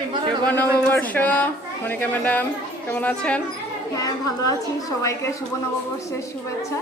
শুভ নববর্ষ। মনিকা ম্যাডাম কেমন আছেন? হ্যাঁ, ভালো আছি। সবাইকে শুভ নববর্ষের শুভেচ্ছা।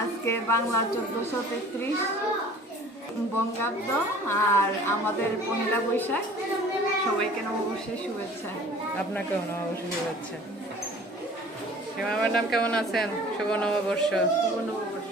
আজকে বাংলা 1433 বঙ্গাব্দ আর আমাদের পহেলা বৈশাখ। সবাইকে নববর্ষের শুভেচ্ছা। আপনাকেও নববর্ষ শুভেচ্ছা। সীমা ম্যাডাম কেমন আছেন? শুভ নববর্ষ। শুভ নববর্ষ।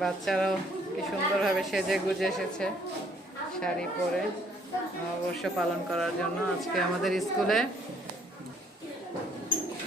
বাচ্চারাও কি সুন্দরভাবে সেজে গুজে এসেছে শাড়ি পরে নববর্ষ পালন করার জন্য আজকে আমাদের স্কুলে।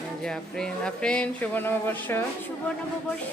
এই যে আফরিন, আফরিন শুভ নববর্ষ। শুভ নববর্ষ।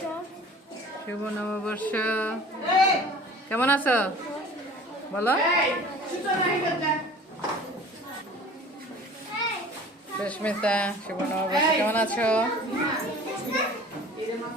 শুভ নববর্ষ। কেমন আছো বলো? সুস্মিতা শুভ নববর্ষ। কেমন আছো?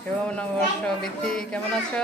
শুভ নববর্ষ। বিথি কেমন আছো?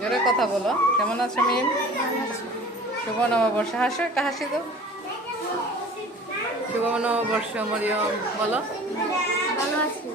জোরে কথা বলো। কেমন আছো মিম? শুভ নববর্ষ। হাসো, একটা হাসি তো। শুভ নববর্ষ মরিয়ম বলো। ভালো আছি।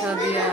সাদিয়া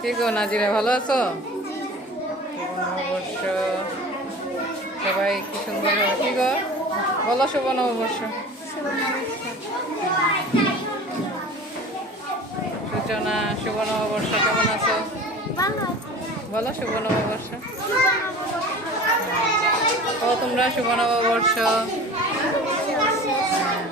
কি গো নাজিরা ভালো আছো? শুভ নববর্ষ। সবাই কি সুন্দর কি গো বলো শুভ নববর্ষ। শুভ নববর্ষ। সূচনা শুভ নববর্ষ। কেমন আছো ভালো আছি। বলো শুভ নববর্ষ। শুভ নববর্ষ। ও তোমরা শুভ নববর্ষ।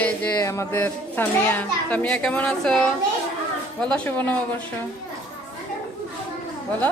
এই যে আমাদের সামিয়া, সামিয়া কেমন আছো বলো শুভ নববর্ষ বলো।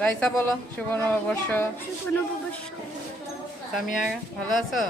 রাইসা বলো শুভ নববর্ষ। শুভ নববর্ষ। সামিয়া ভালো আছো?